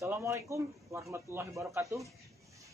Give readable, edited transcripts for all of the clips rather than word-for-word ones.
Assalamualaikum warahmatullahi wabarakatuh.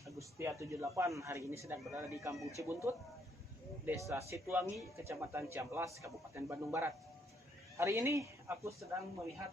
Agustia 78 hari ini sedang berada di Kampung Cibuntut, Desa Situangi, Kecamatan Ciamplas, Kabupaten Bandung Barat. Hari ini aku sedang melihat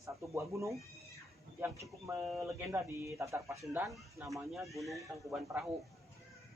satu buah gunung yang cukup melegenda di Tatar Pasundan, namanya Gunung Tangkuban Perahu.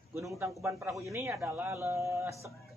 Gunung Tangkuban Perahu ini adalah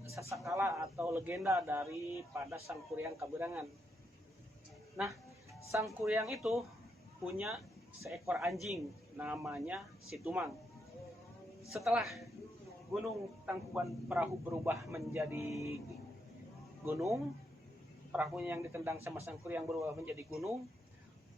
sasakala atau legenda daripada Sang Kuryang Kaburangan. Nah, Sang Kuryang itu punya seekor anjing namanya si Tumang. Setelah Gunung Tangkuban Perahu berubah menjadi gunung, perahunya yang ditendang sama Sang Kuryang berubah menjadi gunung.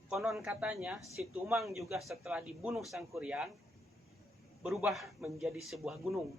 Konon katanya si Tumang juga setelah dibunuh Sang Kuryang berubah menjadi sebuah gunung.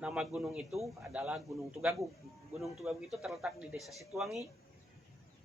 Nama gunung itu adalah Gunung Tugagug. Gunung Tugagug itu terletak di Desa Situangi,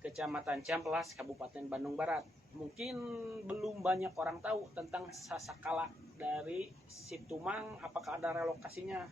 Kecamatan Ciamplas, Kabupaten Bandung Barat. Mungkin belum banyak orang tahu tentang sasakala dari si Tumang, apakah ada relokasinya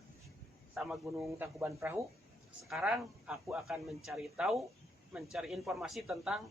sama Gunung Tangkuban Perahu. Sekarang aku akan mencari informasi tentang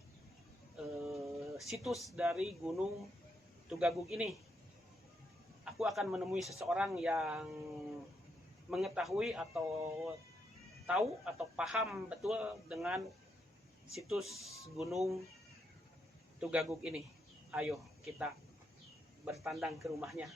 situs dari Gunung Tugagug ini. Aku akan menemui seseorang yang mengetahui atau tahu atau paham betul dengan situs Gunung Tugagug ini. Ayo kita bertandang ke rumahnya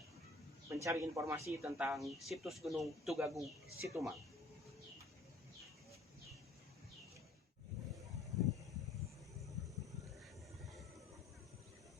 mencari informasi tentang situs Gunung Tugagug si Tumang.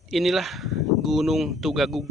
Inilah Gunung Tugagug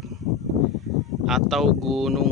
atau Gunung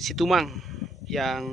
si Tumang yang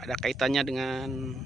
ada kaitannya dengan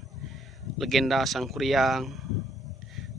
legenda Sang Kuryang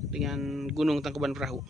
dengan Gunung Tangkuban Perahu.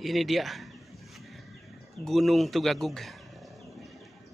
Ini dia Gunung Tugagug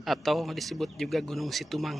atau disebut juga Gunung si Tumang.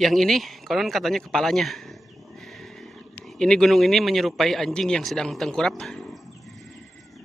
Yang ini konon katanya kepalanya. Ini gunung ini menyerupai anjing yang sedang tengkurap.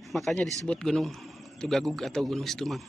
Makanya disebut Gunung Tugagug atau Gunung si Tumang.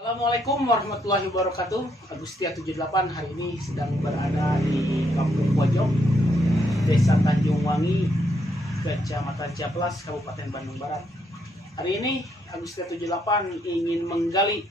Assalamualaikum warahmatullahi wabarakatuh. Agustia 78 hari ini sedang berada di Kampung Pojok, Desa Tanjung Wangi, Kecamatan Ciamplas, Kabupaten Bandung Barat. Hari ini Agustia 78 ingin menggali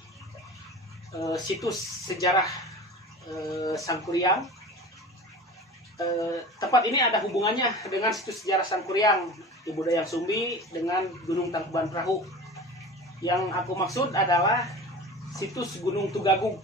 situs sejarah Sang Kuryang. Tempat ini ada hubungannya dengan situs sejarah Sang Kuryang di budaya Sumbi dengan Gunung Tangkuban Perahu. Yang aku maksud adalah situs Gunung Tugagug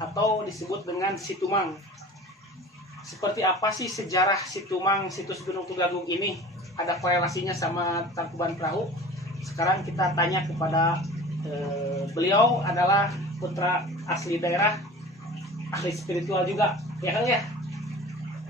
atau disebut dengan si Tumang. Seperti apa sih sejarah si Tumang, situs Gunung Tugagug ini? Ada korelasinya sama Tangkuban Perahu? Sekarang kita tanya kepada beliau adalah putra asli daerah, ahli spiritual juga, ya Kang ya?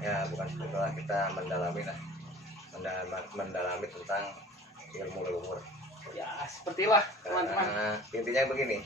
Ya, bukan spiritual, kita mendalami tentang ilmu leluhur. Ya, sepertilah teman-teman. Intinya begini.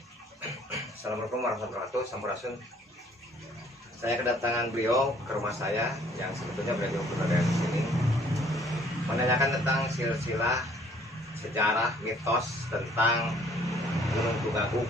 Assalamualaikum warahmatullahi wabarakatuh. Sampurasun. Saya kedatangan beliau ke rumah saya yang sebetulnya beliau berada di sini, menanyakan tentang silsilah sejarah mitos tentang Gunung Tugagug,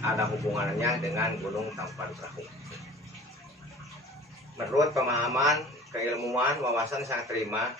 ada hubungannya dengan Gunung Tangkuban Perahu. Menurut pemahaman, keilmuan, wawasan saya terima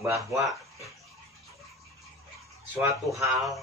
bahwa suatu hal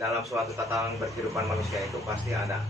dalam suatu tatanan berkehidupan manusia itu pasti ada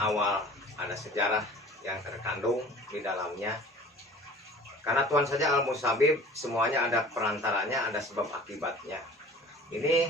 awal, ada sejarah yang terkandung di dalamnya. Karena Tuhan saja Al-Musabib, semuanya ada perantaranya, ada sebab akibatnya. Ini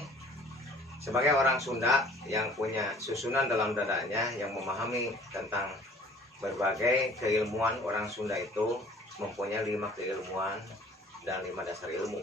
sebagai orang Sunda yang punya susunan dalam dadanya, yang memahami tentang berbagai keilmuan. Orang Sunda itu mempunyai 5 keilmuan dan 5 dasar ilmu.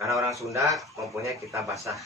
Karena orang Sunda mempunyai kitab basah.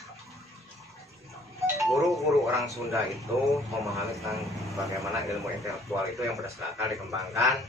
Guru-guru orang Sunda itu memahami tentang bagaimana ilmu intelektual itu yang berdasarkan akal dikembangkan.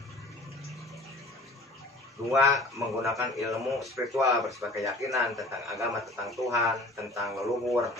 2, menggunakan ilmu spiritual bersifat keyakinan tentang agama, tentang Tuhan, tentang leluhur.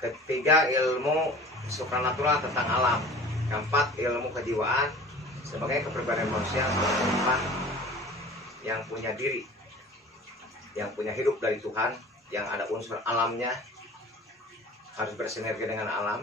3, ilmu supranatural tentang alam. 4, ilmu kejiwaan sebagai kepribadian manusia yang punya diri. yang punya hidup dari Tuhan, yang ada unsur alamnya, harus bersinergi dengan alam.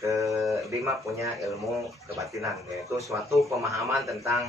Kelima, punya ilmu kebatinan, yaitu suatu pemahaman tentang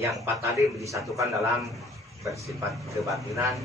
yang 4 tadi disatukan dalam bersifat kebatinan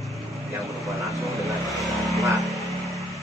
yang berhubungan langsung dengan Tuhan.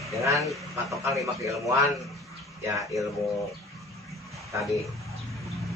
Dengan patokan 5 keilmuan, ya ilmu tadi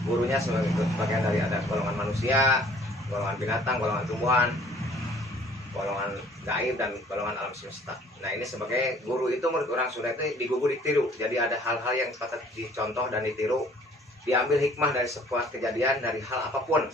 gurunya sebagai bagian dari ada golongan manusia, golongan binatang, golongan tumbuhan, golongan gaib, dan golongan alam semesta. Nah, ini sebagai guru itu menurut orang Sunda itu digugu ditiru. Jadi ada hal-hal yang patut dicontoh dan ditiru. Diambil hikmah dari sebuah kejadian, dari hal apapun,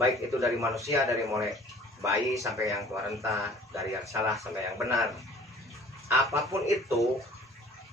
baik itu dari manusia, dari mulai bayi sampai yang tua renta, dari yang salah sampai yang benar. Apapun itu,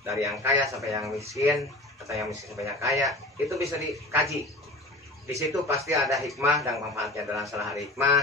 dari yang kaya sampai yang miskin, atau yang miskin sampai yang kaya, itu bisa dikaji. Di situ pasti ada hikmah dan manfaatnya. Dalam salah ada hikmah,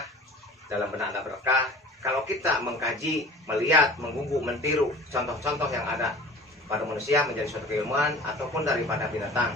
dalam benak ada berkah. Kalau kita mengkaji, melihat, menggugu, mentiru contoh-contoh yang ada pada manusia menjadi suatu keilmuan, ataupun daripada binatang.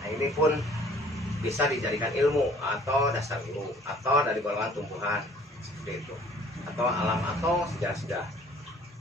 Nah, ini pun bisa dijadikan ilmu atau dasar ilmu, atau dari golongan tumbuhan seperti itu, atau alam, atau sejarah-sejarah.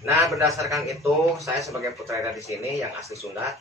Nah, berdasarkan itu, saya sebagai putra di sini yang asli Sunda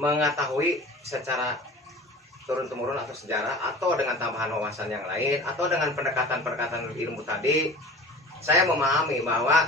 mengetahui secara turun-temurun atau sejarah, atau dengan tambahan wawasan yang lain, atau dengan pendekatan-pendekatan ilmu tadi, saya memahami bahwa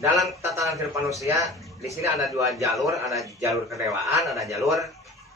dalam tatanan kehidupan manusia di sini ada 2 jalur, ada jalur kedewaan, ada jalur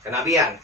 kenabian.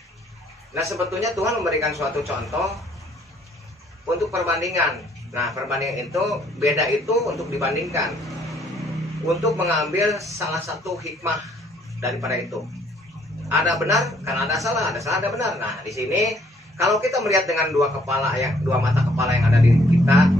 Nah, sebetulnya Tuhan memberikan suatu contoh untuk perbandingan. Nah, perbandingan itu beda itu untuk dibandingkan, untuk mengambil salah satu hikmah daripada itu. Ada benar karena ada salah ada benar. Nah, di sini kalau kita melihat dengan 2 mata kepala yang ada di kita,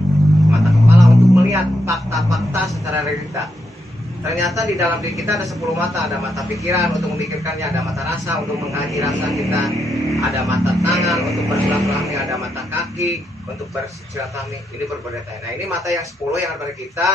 mata kepala untuk melihat fakta-fakta secara realita. Ternyata di dalam diri kita ada 10 mata, ada mata pikiran untuk memikirkannya, ada mata rasa untuk mengkaji rasa kita, ada mata tangan untuk bersilaturahmi, ada mata kaki untuk bersilaturahmi. Ini berbeda. Nah, ini mata yang 10 yang ada pada kita,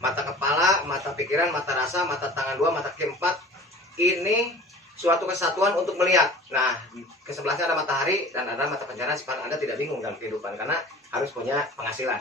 mata kepala, mata pikiran, mata rasa, mata tangan 2, mata kaki 4. Ini suatu kesatuan untuk melihat. Nah, ke sebelahnya ada matahari dan ada mata pencaharian supaya Anda tidak bingung dalam kehidupan, karena harus punya penghasilan.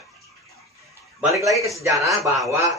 Balik lagi ke sejarah, bahwa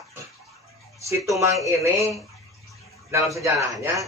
si Tumang ini dalam sejarahnya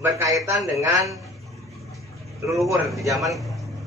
berkaitan dengan leluhur di zaman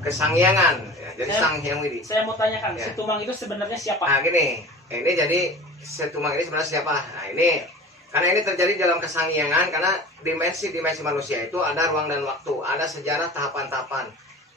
kesangyangan, ya. Jadi Sanghyang Widi. Saya mau tanyakan, ya. Si Tumang itu sebenarnya siapa? Nah, gini, ini jadi si Tumang ini sebenarnya siapa? Nah, ini karena ini terjadi dalam kesangyangan, karena dimensi manusia itu ada ruang dan waktu, ada sejarah tahapan-tahapan.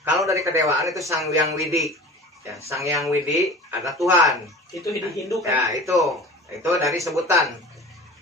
Kalau dari kedewaan itu Sanghyang Widi, ya, Sanghyang Widi adalah Tuhan. Itu Hindu kan? Ya, itu dari sebutan.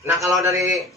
Nah, kalau dari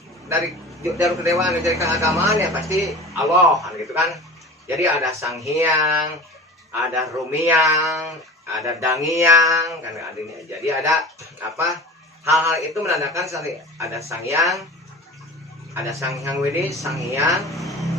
jalur kedewaan, dari keagamaan, ya pasti Allah, gitu kan. Jadi ada Sanghyang, ada Rumiang, ada Dangyang, kan adanya. Jadi ada apa? Hal-hal itu menandakan ada Sanghyang, ada Sanghyang Widi, Sanghyang,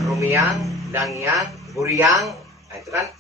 Rumiang, Dangyang, Buryang. Nah, itu kan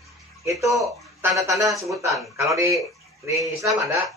itu tanda-tanda sebutan. Kalau di Islam ada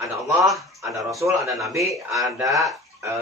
Allah, ada Rasul, ada Nabi, ada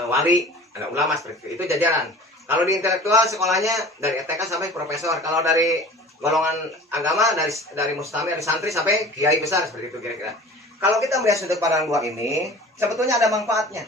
wali, ada ulama, seperti itu jajaran. Kalau di intelektual sekolahnya dari TK sampai profesor. Kalau dari golongan agama dari mustami, dari santri sampai kiai besar, seperti itu kira-kira. Kalau kita melihat sudut pandang 2 ini, sebetulnya ada manfaatnya.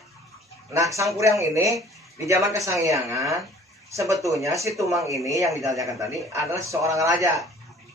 Nah, Sang Kuryang ini di zaman kesangyangan, sebetulnya si Tumang ini yang ditanyakan tadi adalah seorang raja,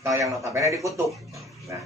atau yang notabene dikutuk. Nah,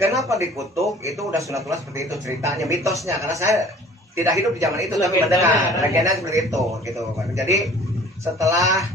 kenapa dikutuk? Itu udah sunatullah seperti itu ceritanya, mitosnya. Karena saya tidak hidup di zaman itu, tapi mendengar legenda seperti itu, gitu. Jadi setelah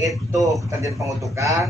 itu terjadi pengutukan,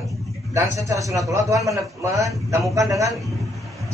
dan secara sunatullah Tuhan menemukan dengan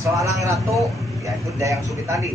seorang ratu, yaitu Dayang Sumbi tadi.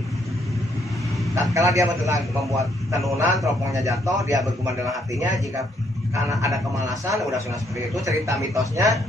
Tatkala dia membuat tenunan, teropongnya jatuh, dia bergumam dalam hatinya, jika karena ada kemalasan, udah sunat seperti itu cerita mitosnya,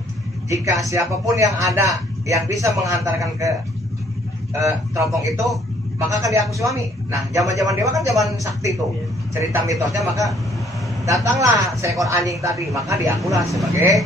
jika siapapun yang ada yang bisa menghantarkan ke teropong itu, maka akan diaku suami. Nah, zaman-zaman dewa kan zaman sakti tuh. Cerita mitosnya, maka datanglah seekor anjing tadi, maka diakulah sebagai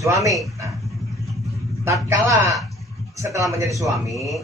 suami. Nah, tatkala setelah menjadi suami,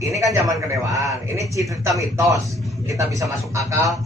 ini kan zaman kedewaan, ini cerita mitos, kita bisa masuk akal,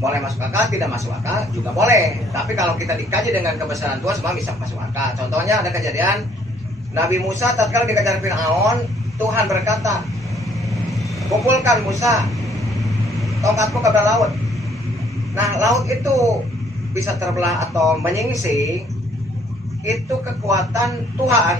boleh masuk akal, tidak masuk akal juga boleh. Tapi kalau kita dikaji dengan kebesaran Tuhan, semua bisa masuk akal. Contohnya ada kejadian Nabi Musa tatkala dikejar Firaun, Tuhan berkata, kumpulkan Musa tongkatmu ke laut. Nah, laut itu bisa terbelah atau menyingsing, itu kekuatan Tuhan.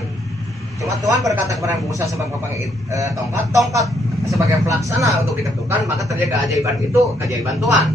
Cuma Tuhan berkata kepada Musa sebagai tongkat sebagai pelaksana untuk diketukan, maka terjadi keajaiban itu, keajaiban Tuhan.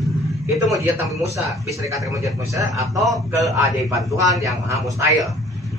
Itu mujizat Nabi Musa, bisa dikatakan mujizat Musa atau keajaiban Tuhan yang maha mustahil.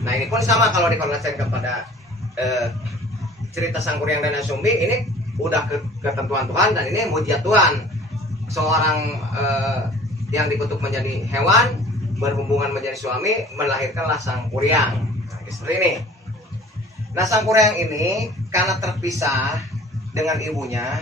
Nah, ini pun sama kalau dikorelasikan kepada cerita Sangkuriang dan Sumbi, ini udah ketentuan Tuhan dan ini mujizat Tuhan. Seorang yang dikutuk menjadi hewan berhubungan menjadi suami, melahirkanlah Sangkuriang. Nah, seperti ini. Nah, Sangkuriang ini karena terpisah dengan ibunya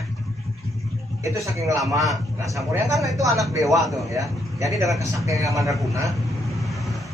itu saking lama. Nah, Sangkuriang kan itu anak dewa tuh ya. Jadi dengan kesaktian yang mandraguna,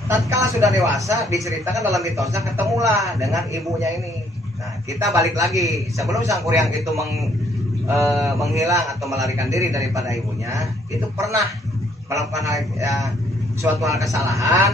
tatkala sudah dewasa, diceritakan dalam mitosnya ketemulah dengan ibunya ini. Nah, kita balik lagi sebelum Sangkuriang itu menghilang atau melarikan diri daripada ibunya, itu pernah melakukan suatu hal kesalahan.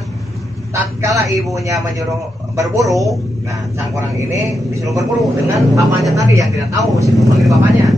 Tatkala ibunya menyuruh berburu, nah Sangkuriang ini disuruh berburu dengan bapaknya tadi yang tidak tahu situ panggil bapaknya.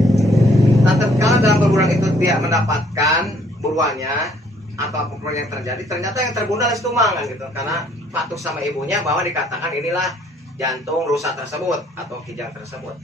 Nah, tatkala dalam berburu itu dia mendapatkan buruannya atau apapun yang terjadi, ternyata yang terbunuh adalah Tumang kan gitu, karena patuh sama ibunya bahwa dikatakan inilah jantung rusa tersebut atau kijang tersebut.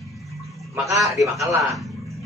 Maka dimakanlah.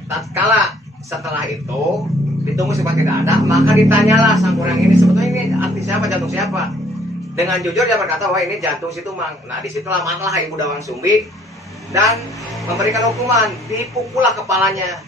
Tatkala setelah itu ditunggu supaya tidak ada, maka ditanyalah Sangkuriang ini sebetulnya ini arti siapa, jantung siapa. Dengan jujur dia berkata, wah ini jantung si Tumang. Nah, disitulah marahlah ibu Dawang Sumbi dan memberikan hukuman, dipukullah kepalanya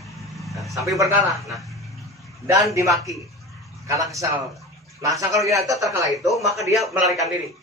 sampai berdarah. Nah, dan dimaki karena kesal. Nah, Sangkuriang itu terkala itu maka dia melarikan diri.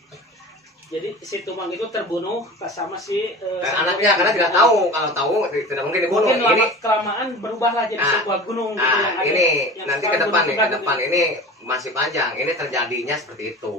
Jadi si Tumang itu terbunuh pas sama si anaknya karena tidak tahu, kalau tahu tidak mungkin dibunuh. Mungkin lama ini kelamaan berubahlah jadi sebuah gunung gitu yang ada, ini yang nanti ke sekarang depan gunung nih, ke Tugagu depan ini masih panjang. Ini terjadinya seperti itu.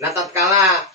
Nah, tatkala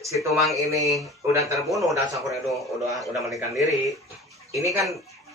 si Tumang ini udah terbunuh dan Sangkuriang itu udah melarikan diri, ini kan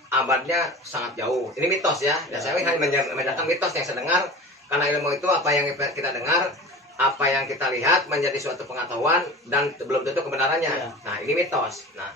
abadnya sangat jauh. Ini mitos ya. Dan saya hanya menjelaskan mitos yang saya dengar, karena ilmu itu apa yang kita dengar, apa yang kita lihat menjadi suatu pengetahuan dan belum tentu kebenarannya. Ya. Nah, ini mitos. Nah,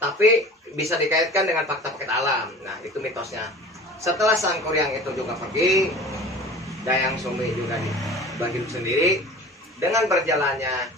tapi bisa dikaitkan dengan fakta-fakta alam. Nah, itu mitosnya. Setelah Sangkuriang itu juga pergi, Dayang Sumbi juga hidup sendiri. Dengan berjalannya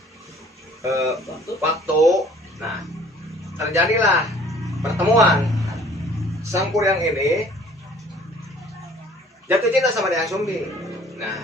waktu, nah terjadilah pertemuan. Sangkuriang ini jatuh cinta sama Dayang Sumbi. Nah,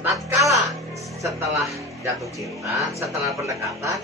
tatkala setelah jatuh cinta, setelah pendekatan,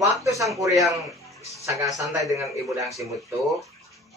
waktu Sangkuriang sangat santai dengan ibu Dayang Sumbi itu,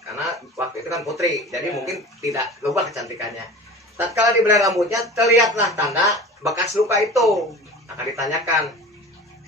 karena waktu itu kan putri, jadi mungkin tidak lupa kecantikannya. Tatkala dibelai rambutnya, terlihatlah tanda bekas luka itu. Akan ditanyakan.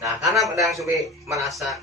Nah, karena Dayang Sumbi merasa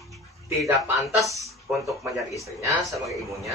tidak pantas untuk menjadi istrinya sebagai ibunya,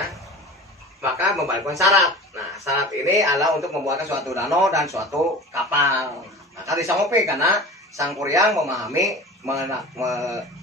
maka membalikkan syarat. Nah, syarat ini adalah untuk membuatkan suatu danau dan suatu kapal. Maka disanggupi karena Sangkuriang memahami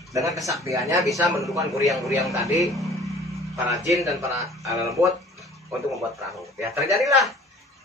dengan kesaktiannya bisa menentukan guriang-guriang tadi, para jin dan para lembut untuk membuat perahu. Ya, terjadilah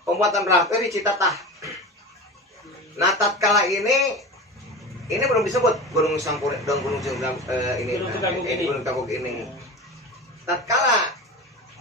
pembuatan perahu itu di Citatah. Nah, tatkala ini belum disebut Gunung Sangkuriang dan Gunung Tugagu ini. Tatkala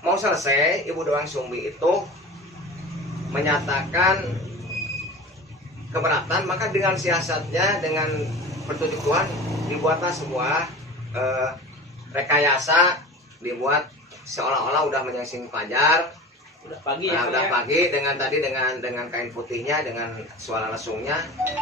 mau selesai, ibu Dawang Sumbi itu menyatakan keberatan, maka dengan siasatnya, dengan petunjuk Tuhan, dibuatlah sebuah rekayasa, dibuat seolah-olah udah menyingsing fajar. Udah pagi Nah, ya. udah pagi dengan tadi dengan kain putihnya, dengan suara lesungnya,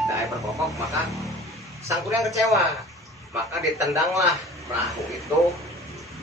dan air berkokok, maka Sangkuriang kecewa. Maka ditendanglah perahu itu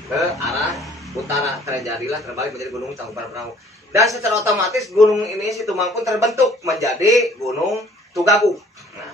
ke arah utara, terjadilah terbalik menjadi gunung Sangkuriang perahu. Dan secara otomatis gunung ini si Tumang pun terbentuk menjadi Gunung Tugagu. Nah,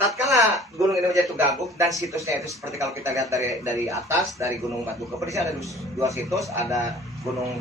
tatkala gunung ini menjadi Tugagu dan situsnya itu seperti kalau kita lihat dari atas, dari Gunung Batu Kepul, di sini ada dua situs, ada Gunung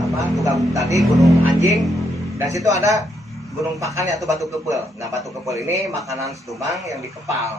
Tugagu tadi, Gunung Anjing, dan situ ada Gunung Pakan atau Batu Kepul. Nah, Batu Kepul ini makanan Tumang yang dikepal.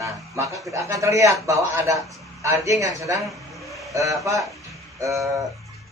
Nah, maka kita akan terlihat bahwa ada anjing yang sedang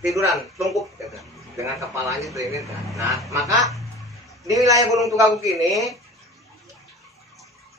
tiduran, tungkup gitu, dengan kepalanya seperti ini. Nah, maka di wilayah Gunung Tugagu ini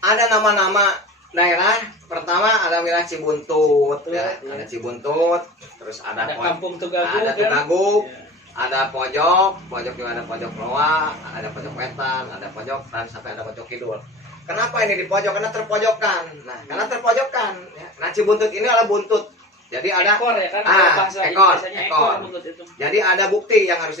ada nama-nama daerah pertama ada wilayah Cibuntut, ya. Ya. Ada Cibuntut, terus ada Kampung Tugagu, ada kan? Tugagu, Ya. ada pojok juga ada pojok Loa, ada pojok wetan, ada pojok dan sampai ada pojok kidul. Kenapa ini di pojok? Karena terpojokkan. Nah, karena terpojokkan. Ya. Nah, Cibuntut ini adalah buntut. Jadi ada Ekor ya kan? Bahasa ekor, Indonesianya ekor. buntut itu. Jadi ada bukti yang harus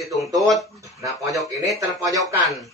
dituntut. Nah, pojok ini terpojokkan.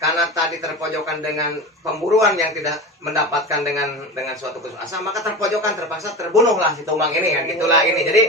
Karena tadi terpojokkan dengan pemburuan yang tidak mendapatkan dengan suatu putus asa, maka terpojokkan, terpaksa terbunuhlah si tumbang ini kan gitulah ini. Jadi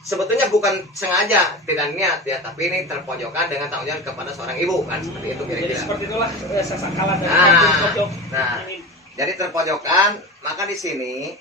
sebetulnya bukan sengaja, tidak niat ya, tapi ini terpojokkan dengan tanggung jawab kepada seorang ibu kan seperti itu Jadi kira-kira. seperti itulah sasakala dari Nah, kampung pojok. nah. Ini. Jadi terpojokkan, maka di sini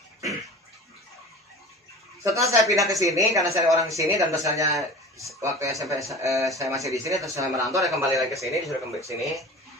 setelah saya pindah ke sini karena saya orang sini dan besarnya waktu SMP saya masih di sini, terus saya merantau dan kembali lagi ke sini, disuruh kembali ke sini.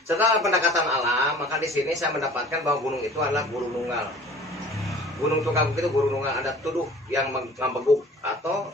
Setelah pendekatan alam, maka di sini saya mendapatkan bahwa gunung itu adalah Guru Nunggal. Gunung Tugagu itu Guru Nunggal, ada tuduh yang membeguk atau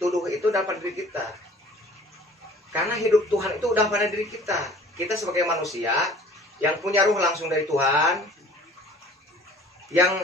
tuduh itu dapat diri kita. Karena hidup Tuhan itu udah pada diri kita. Kita sebagai manusia yang punya ruh langsung dari Tuhan, yang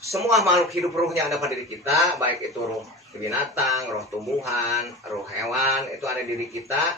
semua makhluk hidup ruhnya ada pada diri kita, baik itu ruh binatang, roh tumbuhan, roh hewan, itu ada di diri kita,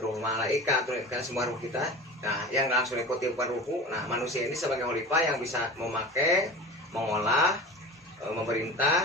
ruh malaikat, kan semua ruh kita. Nah, yang langsung ikuti bukan ruhku. Nah, manusia ini sebagai khalifah yang bisa memakai, mengolah, memerintah,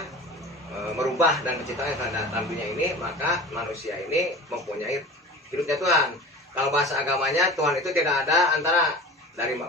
merubah dan menciptakan dalam dunia ini, maka manusia ini mempunyai hidupnya Tuhan. Kalau bahasa agamanya Tuhan itu tidak ada antara dari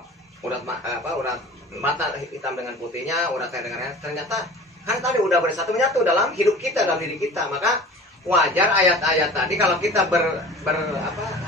urat mata hitam dengan putihnya, urat saya dengan ternyata kan tadi udah bersatu menyatu dalam hidup kita, dalam diri kita. Maka wajar ayat-ayat tadi kalau kita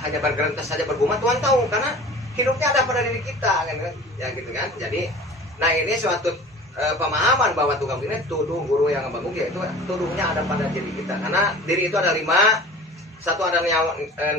hanya bergerentas saja bergumam, Tuhan tahu karena hidupnya ada pada diri kita kan ya gitu kan. Jadi nah ini suatu pemahaman bahwa Tugagu ini tuduh guru yang membeguk, yaitu tuduhnya ada pada diri kita karena diri itu ada 5. Satu ada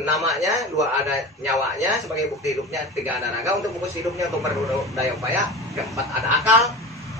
namanya, 2 ada nyawanya sebagai bukti hidupnya, 3 ada raga untuk fokus hidupnya untuk berdaya upaya, 4 ada akal,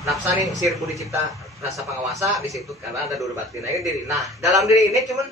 nafsani sirku dicipta rasa pengawasan di situ karena ada 2 batin. Nah, ini diri. Nah, dalam diri ini cuman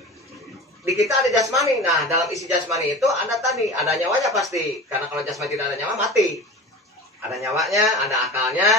di kita ada jasmani. Nah, dalam isi jasmani itu ada tadi, ada nyawanya pasti. Karena kalau jasmani tidak ada nyawa mati. Ada nyawanya, ada akalnya,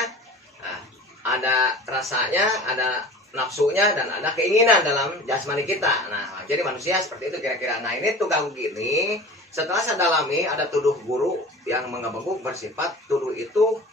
nah, ada rasanya, ada nafsunya, dan ada keinginan dalam jasmani kita. Nah, jadi manusia seperti itu kira-kira. Nah, ini Tugagu gini. Setelah saya dalami, ada tuduh guru yang mengebeguk bersifat tuduh itu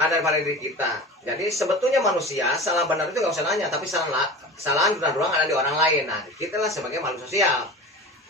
ada pada diri kita. Jadi sebetulnya manusia salah benar itu nggak usah nanya, tapi kesalahan dan ruang ada di orang lain. Nah, kita lah sebagai makhluk sosial.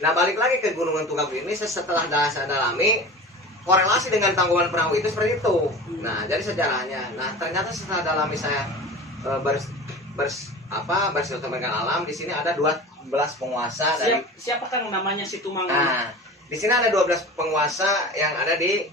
Nah, balik lagi ke Gunungan Tugagu ini, setelah saya dalami korelasi dengan tanggungan perahu itu seperti itu. Nah, jadi sejarahnya. Nah, ternyata setelah dalami saya bersilaturahmi dengan alam, di sini ada 12 penguasa dari. Siapakah namanya si Tumang? Nah, di sini ada 12 penguasa yang ada di,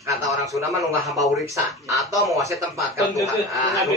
kata orang Sunda nunggah hamba uriksa atau menguasai tempat kan Tuhan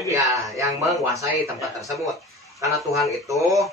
ya, yang menguasai tempat tersebut. Karena Tuhan itu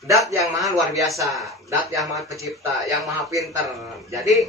dat yang maha luar biasa, dat yang maha pencipta, yang maha pintar. Jadi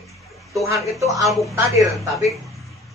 Tuhan itu al-muqtadir, tapi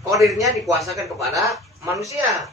qadirnya dikuasakan kepada manusia.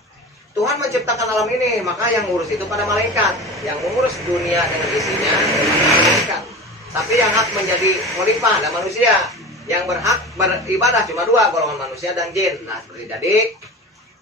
Tuhan menciptakan alam ini, maka yang ngurus itu pada malaikat, yang mengurus dunia dengan isinya malaikat. Tapi yang hak menjadi khalifah adalah manusia. Yang berhak beribadah cuma 2, golongan manusia dan jin. Nah, seperti jadi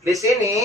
di sini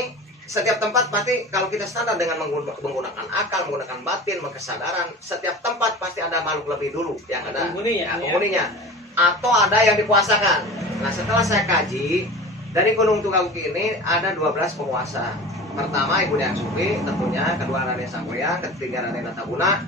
setiap tempat pasti kalau kita standar dengan menggunakan akal, menggunakan batin, kesadaran, setiap tempat pasti ada makhluk lebih dulu yang ada penghuninya, atau ada yang dikuasakan. Nah, setelah saya kaji dari Gunung Tugagu ini ada 12 penguasa. Pertama Ibu Dayang Sukri tentunya, kedua Raden Sangkuriang, ketiga Raden Nataguna,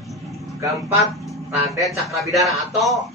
keempat Raden Cakrabidara atau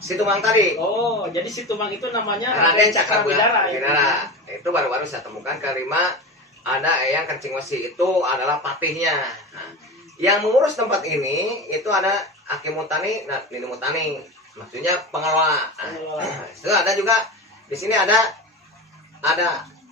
si Tumang tadi. Oh, jadi si Tumang itu namanya Raden Cakrabidara. Ya? Itu baru-baru saya temukan. Kelima ada Eyang Kencing Wesi, itu adalah patihnya. Nah, yang mengurus tempat ini itu ada Hakim Mutani dan Nini Mutani, maksudnya pengelola. Nah, itu ada juga di sini ada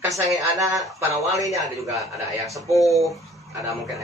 kasih, ada para walinya, ada juga ada Eyang Sepuh, ada mungkin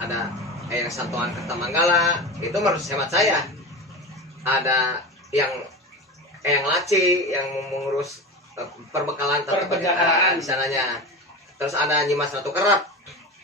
ada Eyang Satuan Kertamanggala. Itu menurut hemat saya. Ada yang Laci yang mengurus perbekalan perbendaharaan di sananya. Terus ada Nyimas Ratu Kerap.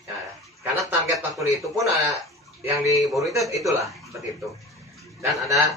Nah, karena target waktu itu pun ada yang diburu itulah seperti itu. Dan ada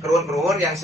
keruhun-keruhun yang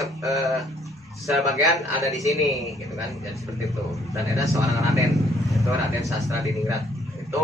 sebagian ada di sini gitu kan, jadi seperti itu. Dan ada seorang Raden, itu Raden Sastra Diningrat, itu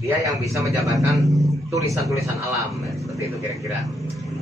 dia yang bisa menjabarkan tulisan-tulisan alam seperti itu kira-kira.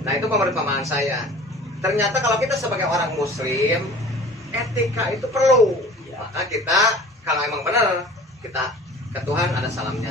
Nah itu menurut pemahaman saya. Ternyata kalau kita sebagai orang muslim, etika itu perlu. Maka kita kalau emang benar, kita ke Tuhan ada salamnya,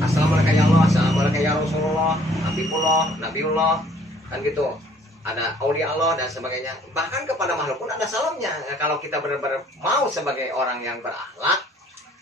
assalamualaikum ya Allah, assalamualaikum ya Rasulullah, Nabiullah, kan gitu. Ada aulia Allah dan sebagainya. Bahkan kepada makhluk pun ada salamnya. Nah, kalau kita benar-benar mau sebagai orang yang berakhlak,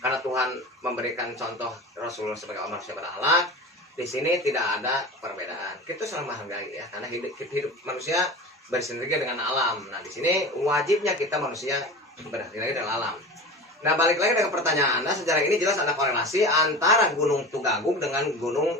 karena Tuhan memberikan contoh Rasulullah sebagai manusia berakhlak, di sini tidak ada perbedaan. Kita saling menghargai ya, karena hidup manusia bersinergi dengan alam. Nah, di sini wajibnya kita manusia bersinergi dengan alam. Nah, balik lagi dengan pertanyaan. Nah, sejarah ini jelas ada korelasi antara Gunung Tugagung dengan Gunung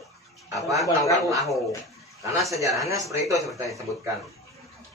Tangkuban. Karena sejarahnya seperti itu seperti yang disebutkan.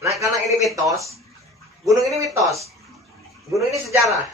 Nah, karena ini mitos, gunung ini mitos, gunung ini sejarah.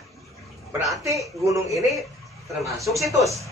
Berarti gunung ini termasuk situs.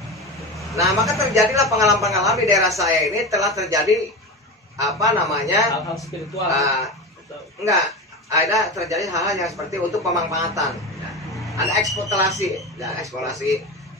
Nah, maka terjadilah pengalaman-pengalaman di daerah saya ini telah terjadi hal-hal spiritual. Enggak, ada terjadi hal-hal yang seperti untuk pemanfaatan. Ada eksplorasi,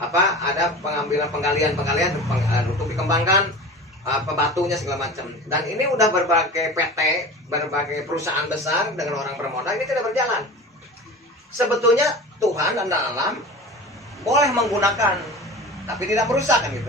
ada penggalian untuk dikembangkan batunya segala macam. Dan ini udah berbagai PT, berbagai perusahaan besar dengan orang bermodal, ini tidak berjalan. Sebetulnya Tuhan dan alam boleh menggunakan, tapi tidak merusak kan gitu.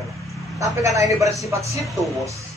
Tapi karena ini bersifat situs,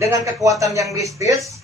dengan kekuatan yang mistis,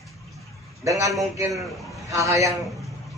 dengan mungkin hal-hal yang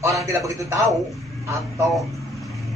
orang tidak begitu tahu atau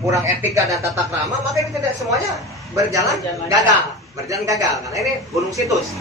kurang etika dan tata krama, maka ini tidak semuanya berjalan gagal. Karena ini gunung situs.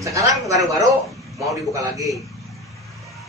Sekarang baru-baru mau dibuka lagi.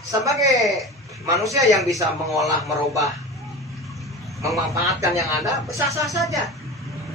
Sebagai manusia yang bisa mengolah, merubah, memanfaatkan yang ada, sah-sah saja.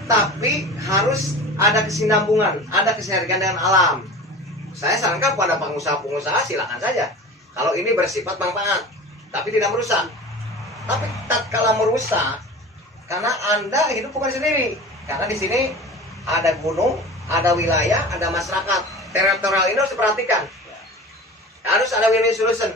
Tapi harus ada kesinambungan, ada kesinergian dengan alam. Saya sarankan pada pengusaha-pengusaha silakan saja. Kalau ini bersifat manfaat, tapi tidak merusak. Tapi tatkala merusak, karena Anda hidup bukan sendiri. Karena di sini ada gunung, ada wilayah, ada masyarakat. Teritorial ini harus diperhatikan. Harus ada win-win solution,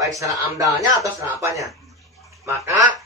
baik secara amdalnya atau secara apanya. Maka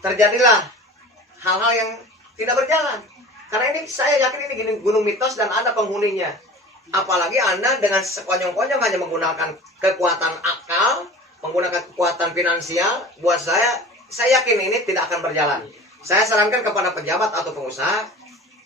terjadilah hal-hal yang tidak berjalan. Karena ini saya yakin ini gunung mitos dan ada penghuninya. Apalagi Anda dengan sekonyong-konyong hanya menggunakan kekuatan akal, menggunakan kekuatan finansial, buat saya yakin ini tidak akan berjalan. Saya sarankan kepada pejabat atau pengusaha,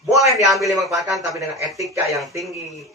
boleh diambil dimanfaatkan, tapi dengan etika yang tinggi,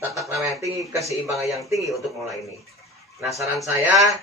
tata krama yang tinggi, keseimbangan yang tinggi untuk mulai ini. Nah, saran saya,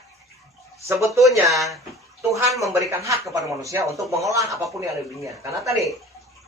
sebetulnya Tuhan memberikan hak kepada manusia untuk mengolah apapun yang ada di dunia. Karena tadi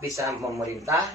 bisa memerintah,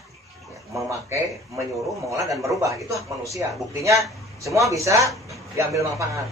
memakai, menyuruh, mengolah, dan merubah. Itu hak manusia. Buktinya semua bisa diambil manfaat.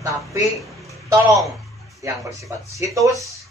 Tapi tolong yang bersifat situs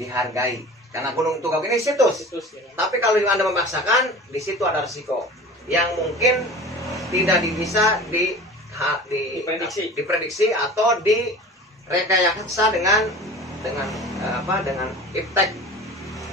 dihargai. Karena Gunung Tugagung ini situs. Ya. Tapi kalau Anda memaksakan, di situ ada risiko yang mungkin tidak bisa diprediksi atau direkayasa dengan iptek,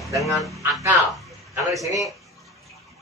dengan akal. Karena di sini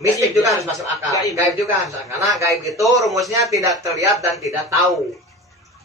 mistik juga harus masuk akal, gaib juga harus. Karena gaib itu rumusnya tidak terlihat dan tidak tahu.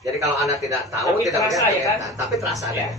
Jadi kalau Anda tidak tahu, tapi tidak terasa, lihat, ya kan? tapi terasa ya.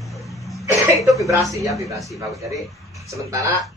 Itu vibrasi bagus. Jadi sementara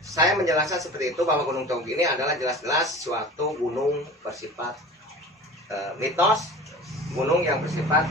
saya menjelaskan seperti itu bahwa Gunung Tugagung ini adalah jelas-jelas suatu gunung bersifat mitos, gunung yang bersifat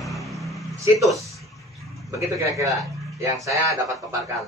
situs. Begitu kira-kira yang saya dapat paparkan.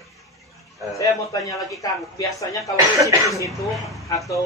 Saya mau tanya lagi Kang, biasanya kalau di situs itu atau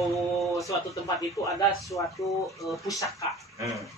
suatu tempat itu ada suatu pusaka.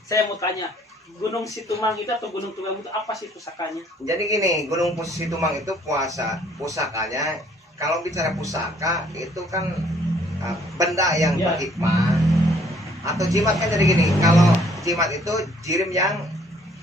Saya mau tanya, Gunung Situmang itu atau Gunung Tugagung itu apa sih pusakanya? Jadi gini, Gunung Situmang itu pusakanya, kalau bicara pusaka itu kan benda yang berhikmah atau jimat kan. Jadi gini, kalau jimat itu jirim yang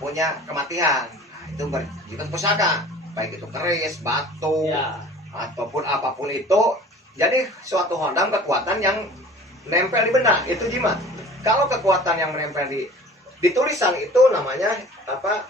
punya kematian, nah, itu berjimat pusaka, baik itu keris, batu, ataupun apapun itu. Jadi suatu hodam kekuatan yang nempel di benda itu jimat. Kalau kekuatan yang menempel di tulisan itu namanya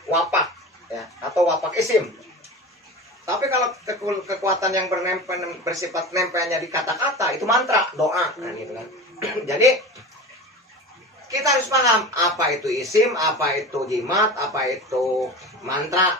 wapak ya, atau wapak isim. Tapi kalau kekuatan yang bersifat nempelnya di kata-kata itu mantra, doa kan gitu kan. Jadi kita harus paham apa itu isim, apa itu jimat, apa itu mantra.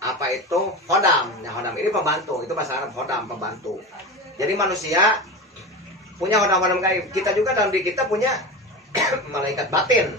apa itu hodam. Nah, hodam ini pembantu, itu bahasa Arab hodam, pembantu. Jadi manusia punya hodam-hodam gaib. Kita juga dalam diri kita punya malaikat batin,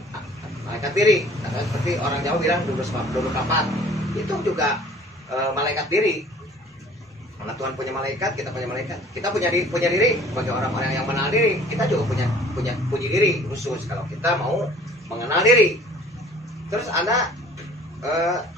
malaikat diri. Nah, seperti orang Jawa bilang duduk kapat. Itu juga malaikat diri. Karena Tuhan punya malaikat, kita punya malaikat. Kita punya diri bagi orang-orang yang mengenal diri. Kita juga punya diri khusus kalau kita mau mengenal diri. Terus ada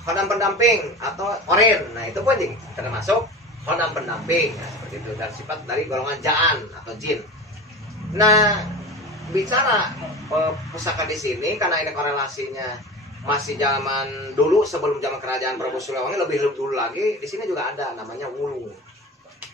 hodam pendamping atau oren. Nah, itu pun termasuk hodam pendamping. Nah, seperti itu, dan sifat dari golongan jaan atau jin. Nah, bicara pusaka di sini karena ini korelasinya masih zaman dulu sebelum zaman kerajaan Prabu Siliwangi, lebih dulu lagi. Di sini juga ada namanya wulung.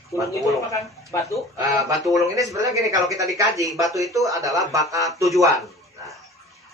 Wulung itu apa kan? Batu? Batu wulung ini sebenarnya gini, kalau kita dikaji, batu itu adalah bakal tujuan. Nah,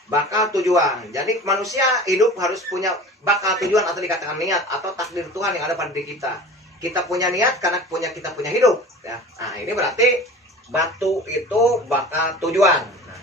bakal tujuan. Jadi manusia hidup harus punya bakal tujuan atau dikatakan niat atau takdir Tuhan yang ada pada diri kita. Kita punya niat karena kita punya hidup. Ya. Nah, ini berarti batu itu bakal tujuan. Nah,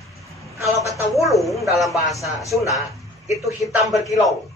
kalau kata wulung dalam bahasa Sunda itu hitam berkilau.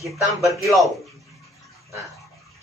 Hitam berkilau. Nah,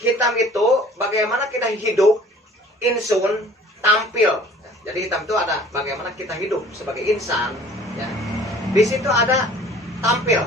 hitam itu bagaimana kita hidup, insun, tampil. Nah, jadi hitam itu ada bagaimana kita hidup sebagai insan. Ya. Di situ ada tampil.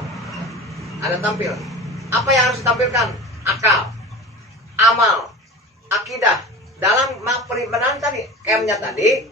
Ada tampil. Apa yang harus ditampilkan? Akal, amal, akidah. Dalam peribenan tadi, M-nya tadi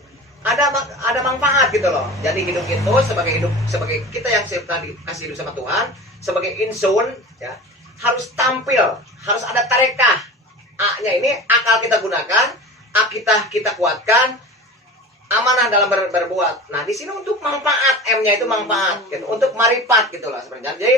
ada manfaat gitu loh. Jadi hidup itu sebagai kita yang tadi kasih hidup sama Tuhan, sebagai insun ya, harus tampil, harus ada tarekah. A-nya ini akal kita gunakan, kita kuatkan, amanah dalam berbuat. Nah, di sini untuk manfaat, M-nya itu manfaat gitu, untuk marifat gitu lah sebenarnya. Jadi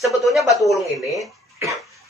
sebetulnya batu wulung ini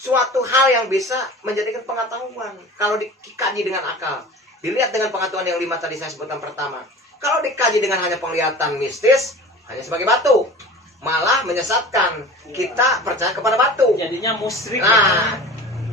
suatu hal yang bisa menjadikan pengetahuan kalau dikaji dengan akal. Dilihat dengan pengetahuan yang 5 tadi saya sebutkan pertama. Kalau dikaji dengan hanya penglihatan mistis, hanya sebagai batu, malah menyesatkan. Kita percaya kepada batu. Jadinya musyrik. Nah,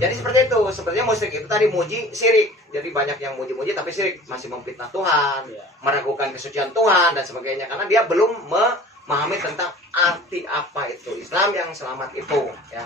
jadi seperti itu. Sepertinya musyrik itu tadi muji syirik. Jadi banyak yang muji-muji tapi syirik, masih memfitnah Tuhan, meragukan kesucian Tuhan dan sebagainya, karena dia belum memahami tentang arti apa itu Islam yang selamat itu. Ya.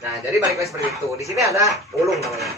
Nah, jadi balik lagi seperti itu. Di sini ada wulung namanya.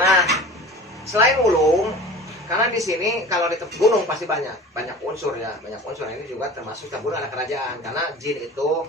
Nah, selain wulung, karena di sini kalau di gunung pasti banyak unsur ya, banyak unsur. Ini juga termasuk campur ada kerajaan, karena jin itu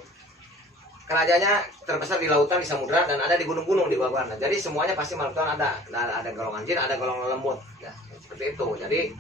kerajaannya terbesar di lautan, di samudra, dan ada di gunung-gunung di bawah. Nah, jadi semuanya pasti makhluk Tuhan ada golongan jin, ada golongan lembut, ya seperti itu. Jadi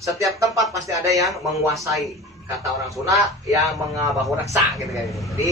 setiap tempat pasti ada yang menguasai, kata orang Sunda yang mengabahu raksa gitu kayak gitu. Jadi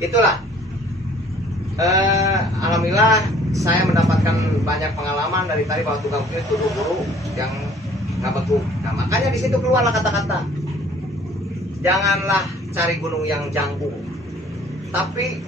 itulah. Alhamdulillah saya mendapatkan banyak pengalaman dari tadi bahwa tukang itu tuduh guru yang nggak bagus. Nah, makanya di situ keluarlah kata-kata, janganlah cari gunung yang jangkung, tapi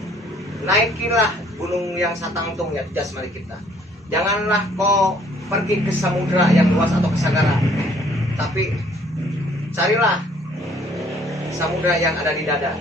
naikilah gunung yang satangtung ya jasmani kita. Janganlah kau pergi ke samudra yang luas atau ke sagara, tapi carilah samudra yang ada di dada,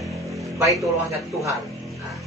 baitullahnya Tuhan.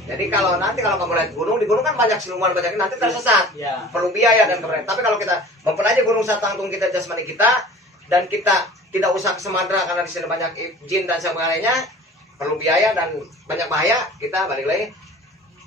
Jadi kalau kamu lihat gunung, di gunung kan banyak siluman, banyak nanti tersesat, perlu biaya dan kemudian. Tapi kalau kita mempelajari gunung satangtung kita jasmani kita, dan kita tidak usah ke Sumatera karena di sini banyak jin dan sebagainya, perlu biaya dan banyak bahaya, kita balik lagi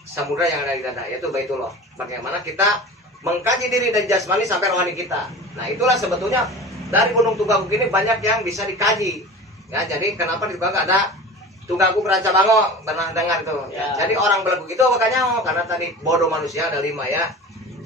samudra yang ada di dada, yaitu baitullah. Bagaimana kita mengkaji diri dan jasmani sampai rohani kita. Nah, itulah sebetulnya dari Gunung Tunggagung ini banyak yang bisa dikaji. Ya, jadi kenapa di Tunggagung ada Tunggagung Ranca Bango, pernah dengar itu. Ya. Jadi orang Belegu itu makanya karena tadi bodoh manusia ada 5 ya.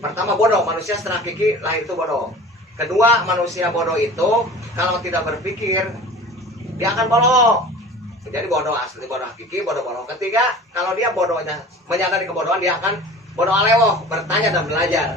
Pertama bodoh, manusia setengah kiki lahir itu bodoh. Kedua, manusia bodoh itu kalau tidak berpikir dia akan bodoh. Jadi bodoh asli, bodoh hakiki, bodoh. Ketiga, kalau dia bodohnya menyadari kebodohan, dia akan bodoh alewoh, bertanya dan belajar.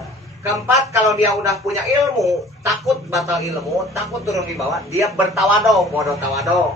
Keempat, kalau dia udah punya ilmu, takut batal ilmu, takut turun di bawah, dia bertawado, bodoh tawado.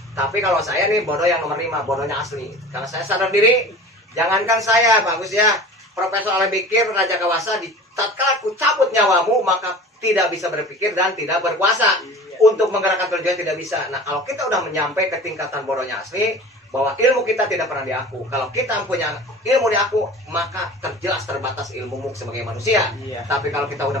Tapi kalau saya nih bodoh yang nomor 5, bodohnya asli. Karena saya sadar diri, jangankan saya, bagus ya, Profesor Ale Bikir, Raja Kawasa, di tatkala aku cabut nyawamu, maka tidak bisa berpikir dan tidak berkuasa. Untuk menggerakkan tujuan tidak bisa. Nah, kalau kita udah menyampai ke tingkatan bodohnya asli, bahwa ilmu kita tidak pernah diaku. Kalau kita punya ilmu diaku, maka terjelas terbatas ilmumu sebagai manusia. Tapi kalau kita udah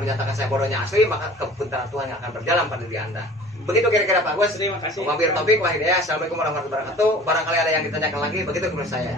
menyatakan saya bodohnya asli, maka kebenaran Tuhan yang akan berjalan pada diri Anda. Begitu kira-kira Pak Gus. Terima kasih. Wabillahi taufiq wal hidayah. Assalamualaikum warahmatullahi wabarakatuh. Barangkali ada yang ditanyakan lagi, begitu kepada saya.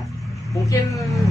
Mungkin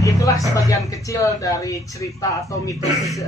itulah sebagian kecil dari cerita atau mitos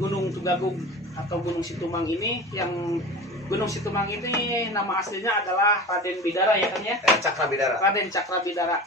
Gunung Tugagung atau Gunung Situmang ini. Yang Gunung Situmang ini nama aslinya adalah Raden Bidara ya kan ya? Cakrabidara. Raden Cakrabidara.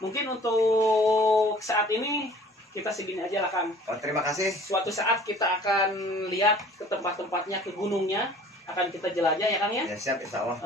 Mungkin untuk saat ini kita segini aja lah Kang. Oh, terima kasih. Suatu saat kita akan lihat ke tempat-tempatnya, ke gunungnya, akan kita jelajah ya Kang ya. Ya siap, insya Allah.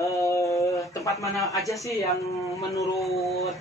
Tempat mana aja sih yang menurut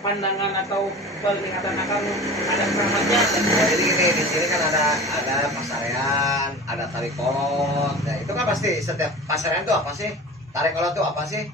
pandangan atau penglihatan akan ada keramatnya? Jadi gini, di sini kan ada pasarean, ada tarikolot. Nah, itu kan pasti setiap pasarean itu apa sih? Tarikolot itu apa sih?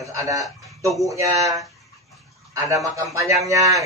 Terus ada tugunya, ada makam panjangnya.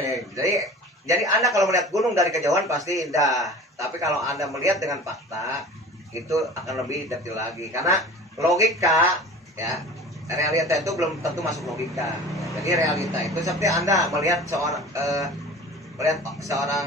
Jadi Anda kalau melihat gunung dari kejauhan pasti indah. Tapi kalau Anda melihat dengan fakta, itu akan lebih detail lagi. Karena logika, ya, realita itu belum tentu masuk logika. Jadi realita itu seperti Anda melihat seorang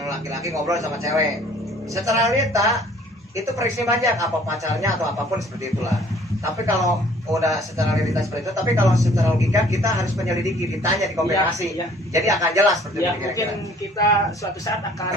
laki-laki ngobrol sama cewek. Secara realita itu peristiwa banyak, apa pacarnya atau apapun seperti itulah. Tapi kalau udah secara realita seperti itu, tapi kalau secara logika kita harus menyelidiki, ditanya, dikonfirmasi. Ya. Jadi akan jelas seperti Ya, itu mungkin kira-kira. kita suatu saat akan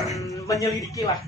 menyelidiki lah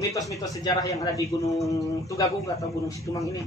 mitos-mitos sejarah yang ada di Gunung Tugagung atau Gunung Situmang ini.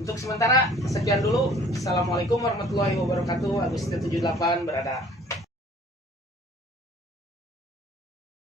Untuk sementara sekian dulu. Assalamualaikum warahmatullahi wabarakatuh. Agustus 78 berada.